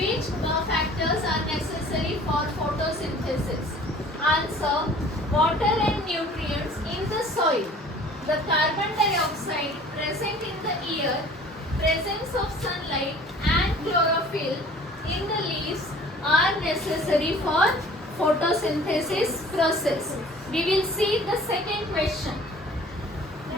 Which factors are necessary for photosynthesis? Answer: water and nutrients in the soil, the carbon dioxide present in the air, presence of sunlight and chlorophyll in the leaves are necessary for photosynthesis process. We will see the second question.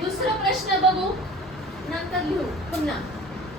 दुसरा प्रश्न बघू, नंतर लिहू पुन्हा.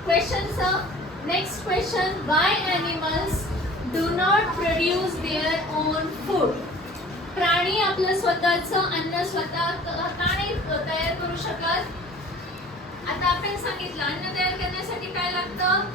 Questions. Next question. Why animals do not produce their own food? प्राणी आपलं स्वतःचं अन्न स्वतः का नाही तयार करू शकत? आता आपण सांगितलं अन्न तयार करण्यासाठी काय लागतं?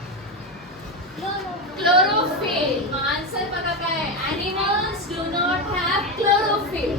क्लोरोफिल. आन्सर बघा काय? Animals do not have chlorophyll.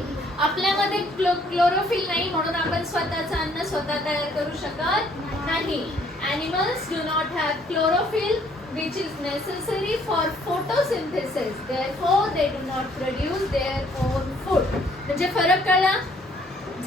आपल्यामध्ये क्लोरोफिल नाही म्हणून आपण स्वतःचं अन्न स्वतः तयार करू शकत नाही. Animals do not have chlorophyll which is necessary for photosynthesis. Therefore they do not produce their own food. म्हणजे फरक कळला?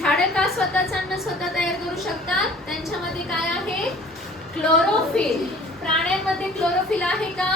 झाडं का स्वतःचं अन्न स्वतः तयार करू शकतात? त्यांच्यामध्ये काय आहे? क्लोरोफिल. प्राण्यांमध्ये क्लोरोफिल आहे का?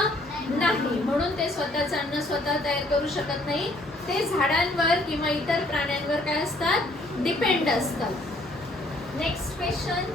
नाही. म्हणून ते स्वतःचं अन्न स्वतः तयार करू शकत नाही. ते झाडांवर किंवा इतर प्राण्यांवर काय असतात? डिपेंड असतात. Next question.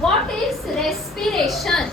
What is respiration?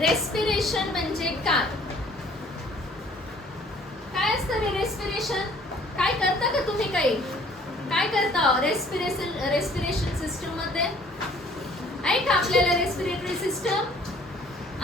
Respiration म्हणजे काय? काय असतं रे रेस्पिरेशन? काय करता का तुम्ही? काही काय करता रेस्पिरेशन सिस्टम मध्ये? आहे का आपल्याला रेस्पिरेटरी सिस्टम?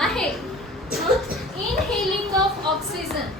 आहे. इनहेलिंग ऑफ ऑक्सिजन,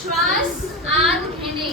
श्वास आत घेणे.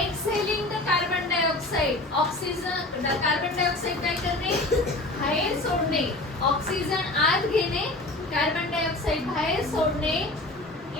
Exhaling the carbon dioxide, oxygen carbon dioxide काय करणे? बाहेर सोडणे. ऑक्सिजन आत घेणे, कार्बन डायऑक्साइड बाहेर सोडणे.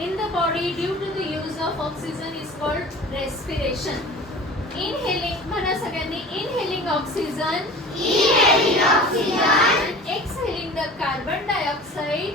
In the body due to the use of oxygen is called respiration. Inhaling म्हणा सगळ्यांनी. Inhaling oxygen, exhaling the carbon dioxide